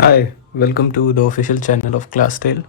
Hi, welcome to the official channel of Classtale.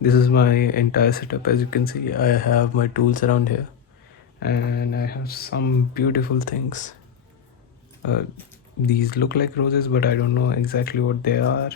This is my entire setup. As you can see, I have my tools around here and I have some beautiful things. These look like roses, but I don't know exactly what they are.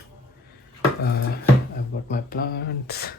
I've got my plants.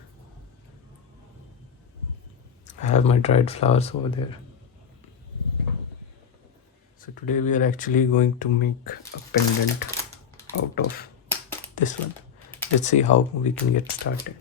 I have my dried flowers over there. So today we are actually going to make a pendant out of this one. Let's see how we can get started.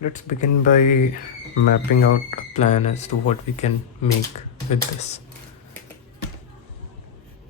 Let's begin by mapping out a plan as to what we can make with this.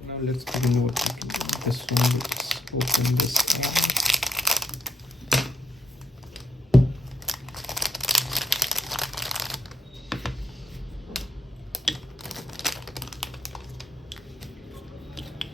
Now let's begin what we can do with this one. Let's open this out.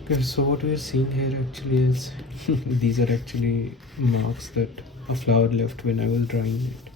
Okay, so what we are seeing here actually is these are actually marks that a flower left when I was drawing it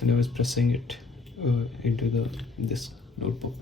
and I was pressing it into this notebook.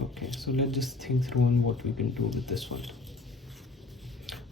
Okay, so let's just think through on what we can do with this one.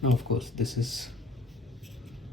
Now of course this is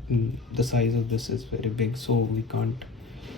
the size of this is very big, so we can't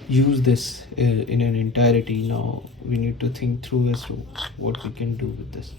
use this in an entirety. Now we need to think through as to what we can do with this.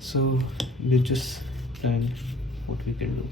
So we just plan what we can do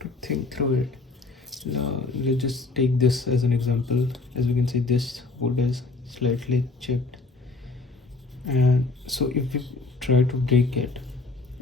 to think through it. Now let's just take this as an example. As we can see, this wood is slightly chipped, and so if we try to break it,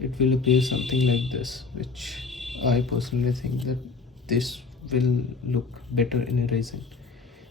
it will appear something like this, which I personally think that this will look better in a resin.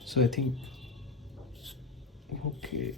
So I think okay,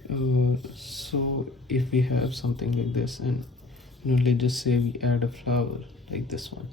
so if we have something like this, and let's just say we add a flower like this one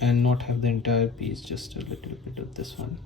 and not have the entire piece, just a little bit of this one,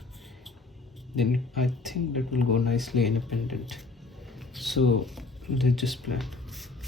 then I think that will go nicely in a pendant. So let's just plan.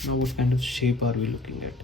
Now what kind of shape are we looking at?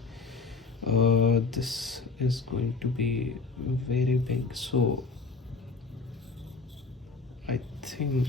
This is going to be very big, so I think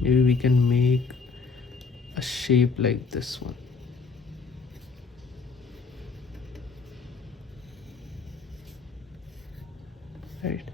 maybe we can make a shape like this one. Right?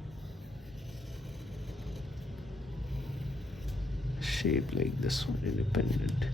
Shape like this one, independent.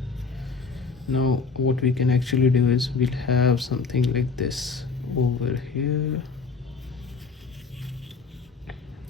Now what we can actually do is we'll have something like this over here,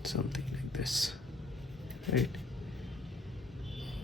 something like this, right?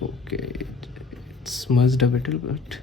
Okay, it's smudged a little, but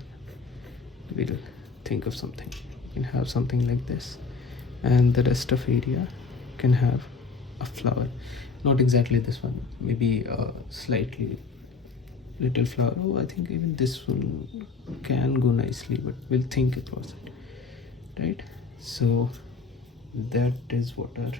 we'll think of something. We can have something like this, and the rest of area can have a flower. Not exactly this one, maybe a slightly little flower. Oh, I think even this one can go nicely, but we'll think across it, right? So that is what our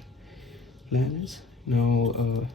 plan is. Now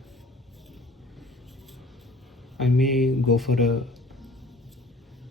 I may go for a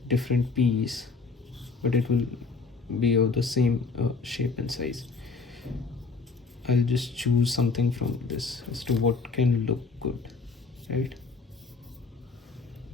different piece, but it will be of the same shape and size. I'll just choose something from this as to what can look good, right,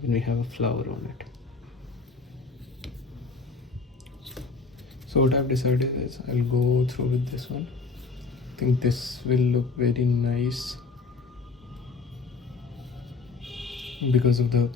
when we have a flower on it. So what I've decided is I'll go through with this one. I think this will look very nice because of the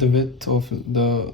width of the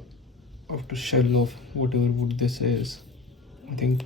shell of whatever wood this is. I think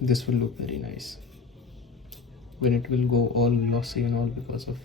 this will look very nice when it will go all glossy and all because of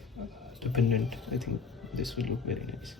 the pendant. I think this will look very nice.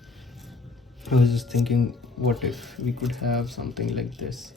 I was just thinking, what if we could have something like this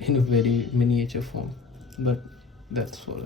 in a very miniature form, but that's for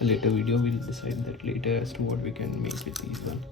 a later video. We'll decide that later as to what we can make with these one.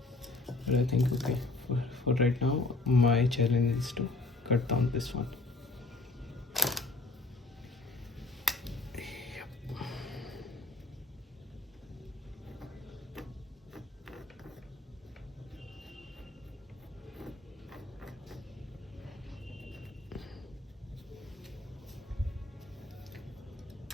But I think okay, for right now my challenge is to cut down this one.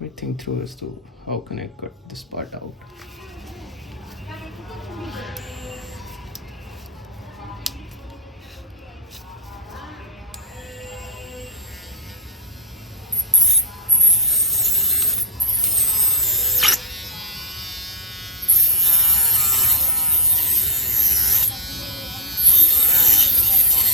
Let me think through as to how can I cut this part out.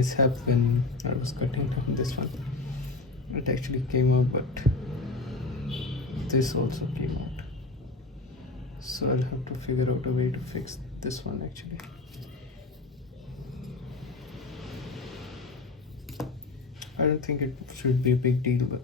mishap when I was cutting down this one. It actually came out, but this also came out. So I'll have to figure out a way to fix this one actually. I don't think it should be a big deal, but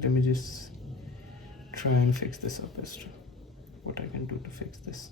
let me just try and fix this up as to what I can do to fix this.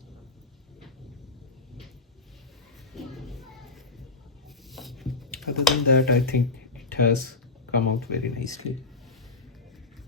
Other than that, I think it has come out very nicely.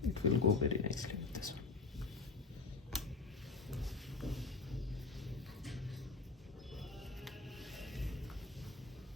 It will go very nicely with this one.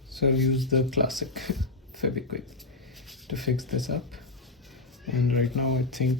So I'll use the classic Fevikwik to fix this up. And right now I think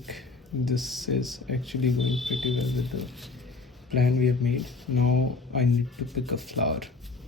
this is actually going pretty well with the plan we have made. Now I need to pick a flower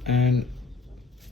and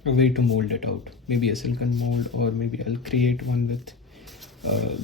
a way to mold it out. Maybe a silicone mold, or maybe I'll create one with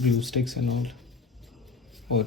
glue sticks and all, or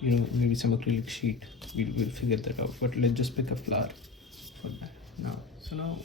maybe some acrylic sheet. We'll figure that out, but let's just pick a flower for that now. So now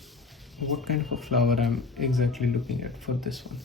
what kind of a flower I'm exactly looking at for this one?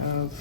I have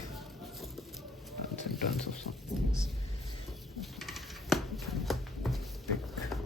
tons and tons of something.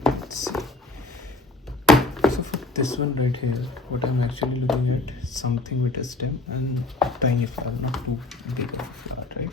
Let's see. So for this one right here, what I'm actually looking at, something with a stem and tiny flower, not too big of a flower, right?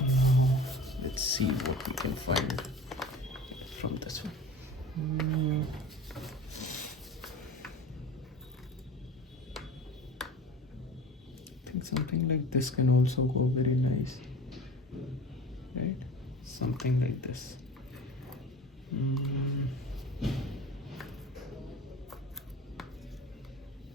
Now let's see what we can find from this one. I think something like this can also go very nice, right? Something like this.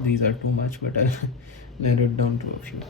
These are too much, but I'll narrow it down to a few.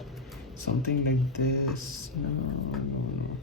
Something like this. No,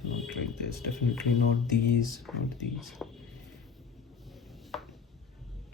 not like this. Definitely not these. Not these.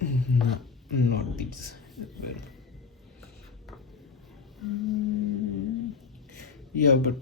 No, not these as well. Yeah, but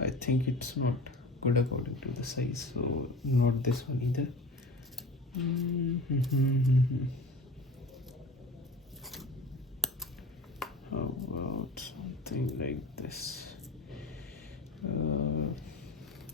I think it's not good according to the size, so not this one either. How about something like this?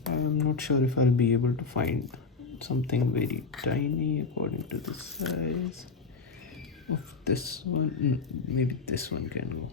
I'm not sure if I'll be able to find something very tiny according to the size of this one. Maybe this one can go.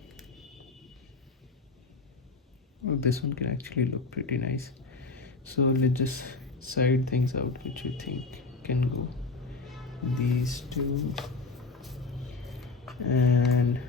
Oh, this one can actually look pretty nice. So let's just side things out which we think can go. These two and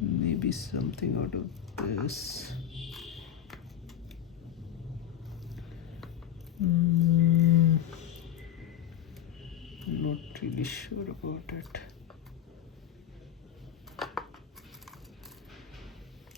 maybe something out of this. Not really sure about it.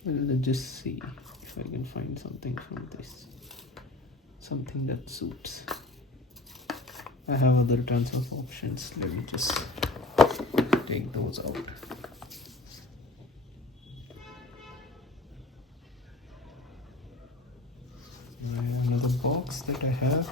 Let's just see if I can find something from this. Something that suits. I have other tons of options. Let me just take those out. Another box that I have.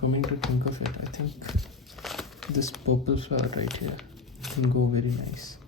Coming to think of it, I think this purple flower right here can go very nice.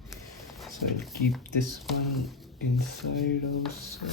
So I'll keep this one inside also.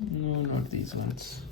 No, not these ones.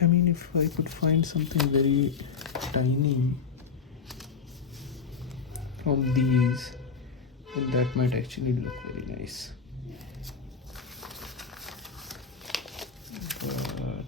I mean, if I could find something very tiny from these, then that might actually look very nice. But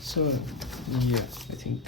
so yeah, I think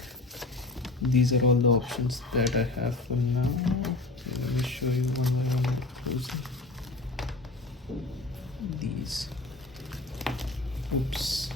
these are all the options that I have for now. Let me show you one by one closely. These. Oops.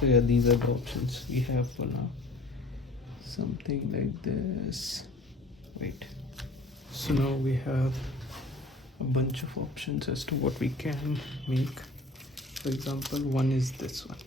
So yeah, these are the options we have for now. Something like this. Wait. So now we have a bunch of options as to what we can make. For example, one is this one.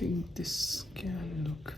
think this can look,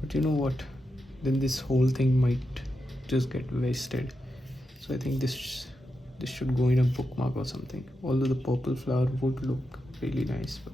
but you know what, then this whole thing might just get wasted. So I think this should go in a bookmark or something, although the purple flower would look really nice, but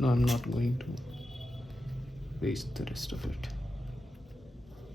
no, I'm not going to waste the rest of it.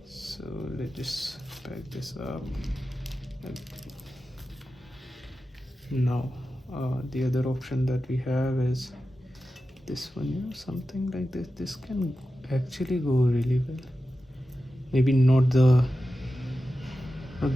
So let's just pack this up. Now the other option that we have is this one, you know, something like this. This can actually go really well. Maybe not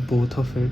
both of it,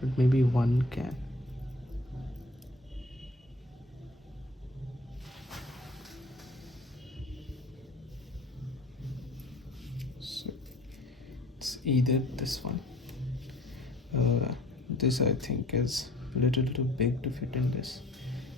but maybe one can. So it's either this one. This I think is a little too big to fit in this,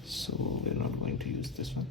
so we're not going to use this one.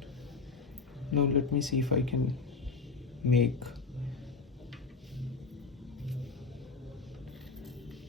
Now let me see if I can make.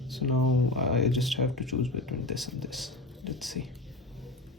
So now I just have to choose between this and this. Let's see.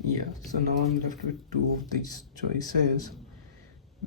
Yeah, so now I'm left with two of these choices,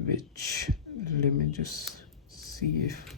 which, let me just see if,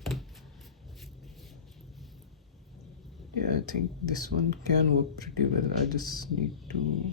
yeah, I think this one can work pretty well. I just need to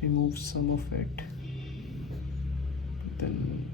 remove some of it, then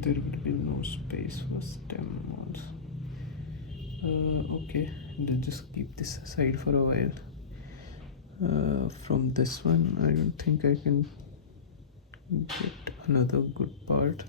there would be no space for stem also. Okay, let's just keep this aside for a while. From this one, I don't think I can get another good part.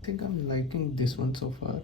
I think I'm liking this one so far.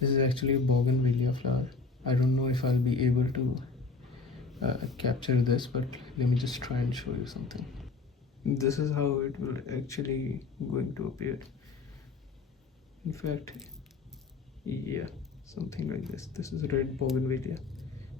This is actually a bougainvillea flower. I don't know if I'll be able to capture this, but let me just try and show you something. This is how it will actually going to appear. In fact, yeah, something like this. This is red bougainvillea.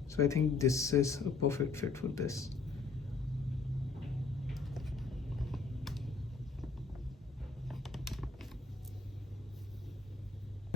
So I think this is a perfect fit for this.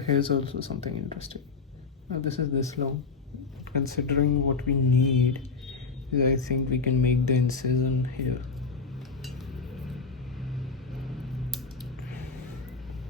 Here's also something interesting. Now this is this long. Considering what we need, is I think we can make the incision here.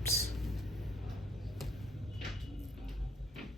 Oops.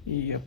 Yep.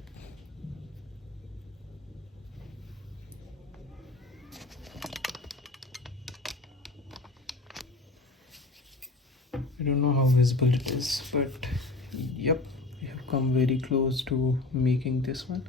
I don't know how visible it is, but yep, we have come very close to making this one.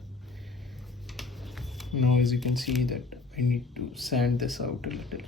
Now as you can see that I need to sand this out a little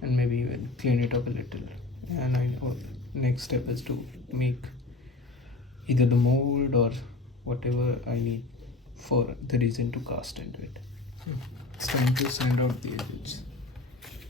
and maybe even clean it up a little, and I know the next step is to make either the mold or whatever I need for the resin to cast into it. It's time to sand out the edges.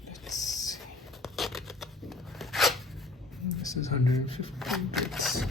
Let's see. This is 150 bits.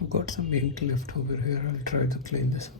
I've got some ink left over here. I'll try to clean this up.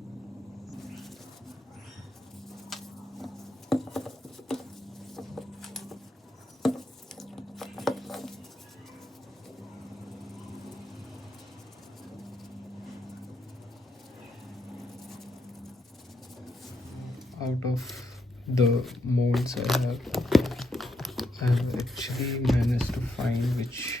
out of the molds I have actually managed to find which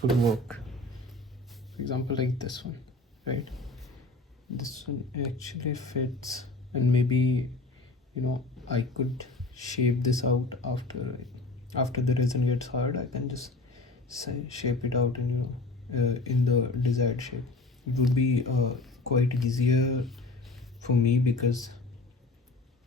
could work. For example, like this one, right? This one actually fits, and maybe, you know, I could shape this out after the resin gets hard. I can just shape it out in, in the desired shape. It would be quite easier for me, because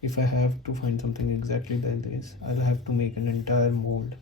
if I have to find something exactly like this, I'll have to make an entire mold.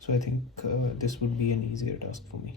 So I think this would be an easier task for me.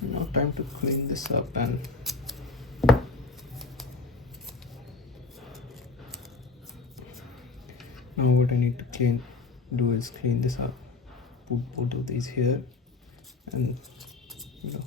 Now time to clean this up, and now what I need to do is clean this up, put both of these here, and, you know,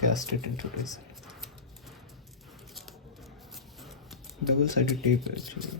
cast it into resin. Double-sided tape actually,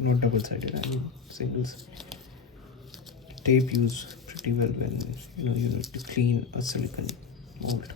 not double-sided, I mean singles. Tape used pretty well when you need to clean a silicone mold.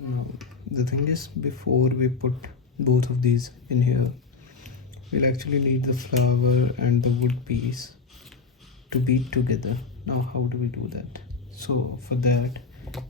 Now the thing is, before we put both of these in here, we'll actually need the flower and the wood piece to be together. Now how do we do that? So for that,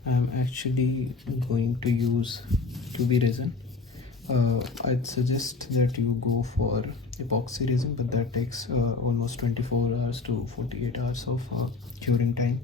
I'm actually going to use UV resin. I'd suggest that you go for epoxy resin, but that takes almost 24 hours to 48 hours of curing time.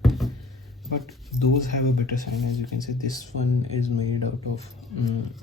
But those have a better shine. As you can see, this one is made out of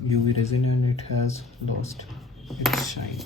UV resin, and it has lost its shine.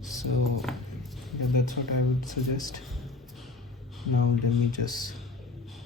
So yeah, that's what I would suggest. Now let me just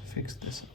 fix this up.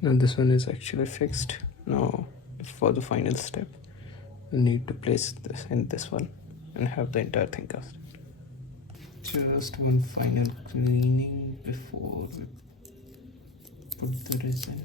Now this one is actually fixed. Now for the final step, you need to place this in this one and have the entire thing cast. Just one final cleaning before we put the resin.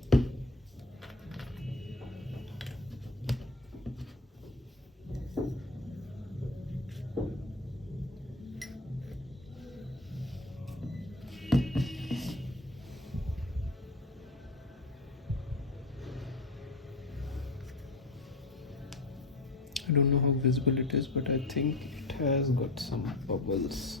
I don't know how visible it is, but I think it has got some bubbles.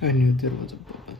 I knew there was a bubble.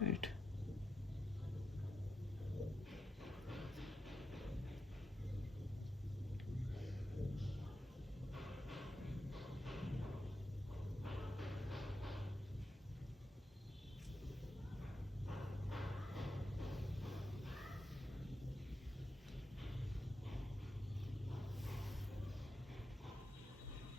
Right.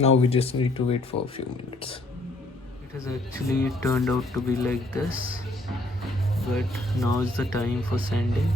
Now we just need to wait for a few minutes. It has actually turned out to be like this, but now is the time for sanding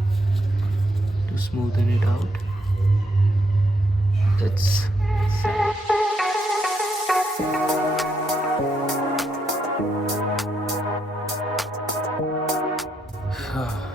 to smoothen it out. Let's sand.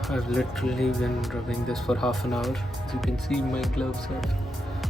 I've literally been rubbing this for half an hour. As you can see, my gloves have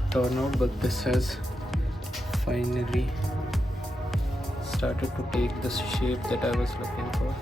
torn out, but this has finally started to take the shape that I was looking for.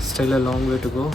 Still a long way to go.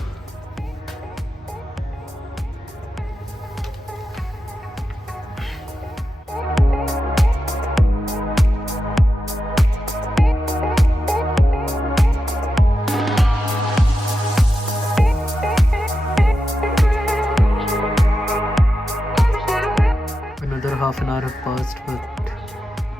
Another half an hour have passed, but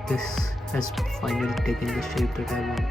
this has finally taken the shape that I wanted.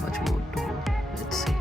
Much more to go. Let's see.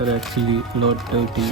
Are actually a lot dirty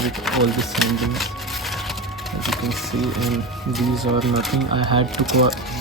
with all the sandings, as you can see, and these are nothing. I had to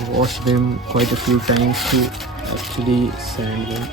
wash them quite a few times to actually sand them,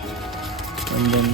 and then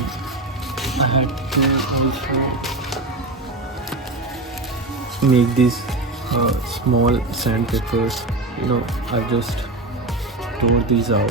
I had to also make these small sandpapers. I just tore these out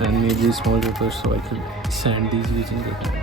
and made these small papers so I could sand these using the tools.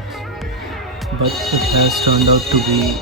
But it has turned out to be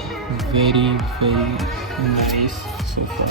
very, very nice so far.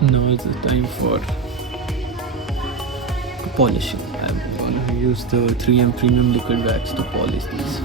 Now is the time for polishing. I'm gonna use the 3M Premium Liquid Wax to polish these.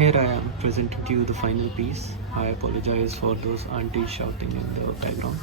Here I am presenting to you the final piece. I apologize for those aunties shouting in the background.